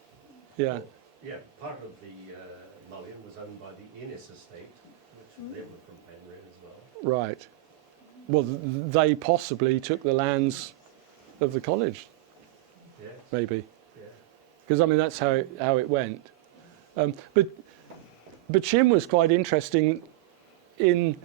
Yeah. Well, yeah, part of the Mullion was owned by the Innes estate, which they were from Penryn as well. Right. Well, they possibly took the lands of the college, Yes. maybe, Yeah. because I mean that's how it went. But Bochym was quite interesting in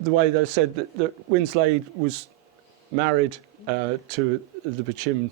the way they said that Winslade was married to the Bochym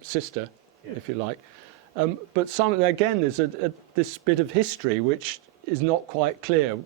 sister, if you like. But again, there's this bit of history which is not quite clear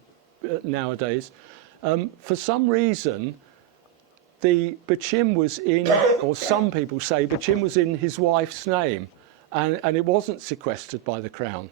nowadays. For some reason, the Bochym was in, or some people say Bochym was in his wife's name, and it wasn't sequestered by the Crown.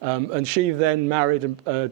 And she then married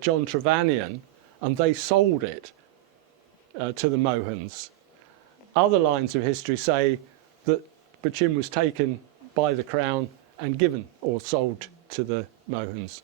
John Trevanion, and they sold it to the Mohans. Other lines of history say that Bochym was taken by the Crown and given or sold to the Mohans.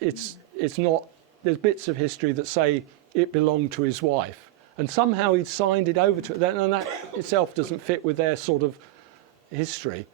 It's not, there's bits of history that say it belonged to his wife, and somehow he'd signed it over to her, and that itself doesn't fit with their sort of history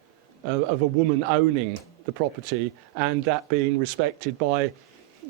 of a woman owning the property and that being respected by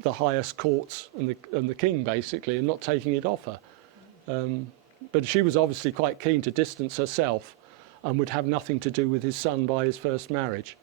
the highest courts and the king, basically, and not taking it off her. But she was obviously quite keen to distance herself and would have nothing to do with his son by his first marriage.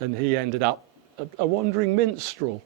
And he ended up a wandering minstrel.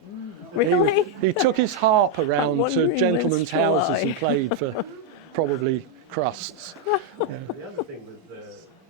Really? He took his harp around to wandering gentlemen's minstrel, houses aye. and played for probably crusts. The other thing with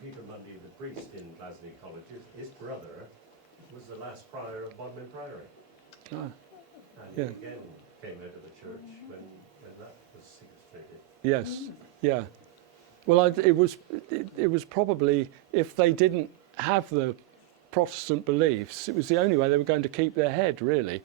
Peter Mundy, the priest in Glasgow College, his brother was the last prior of Bodmin Priory. Ah, And yeah. he again came out of the church when that was sequestrated. yes, yeah. Well, it was probably, if they didn't have the Protestant beliefs, it was the only way they were going to keep their head, really.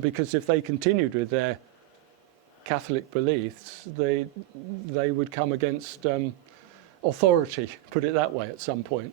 Because if they continued with their Catholic beliefs, they would come against authority, put it that way, at some point.